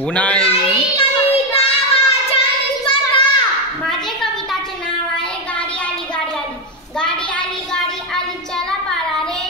उन्हाळी कविता वाचन स्पर्धा। माझे कविताचे नाव आहे गाडी आली गाडी आली। गाडी आली गाडी आली चला पारा रे।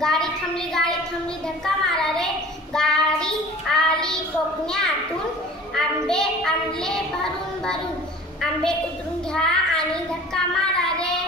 गाडी थांबली धक्का मारा रे। गाडी आली कोकणातून आंबे आणले भरून भरून। आंबे उतरून घ्या आणि धक्का मारा रे।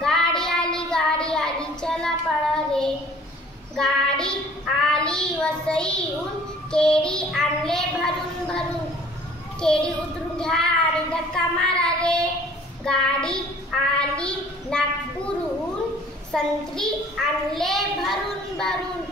गाडी आली चला पारा रे। गाडी आली वसईहून केळी आणले भरून भरून। केळी उतरून घ्या आणि धक्का मारा रे। गाडी आली नागपूरहून संत्री आणले भरून भरून।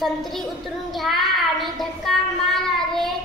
संत्री उतरून घ्या आणि धक्का मारा रे।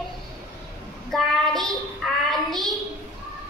गाडी आली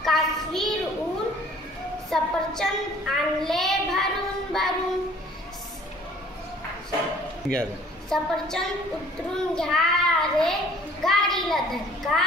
काश्मीरहून सफरचंद आणले भरून भरून। सफरचंद उतरून घ्या रे। गाडीला धक्का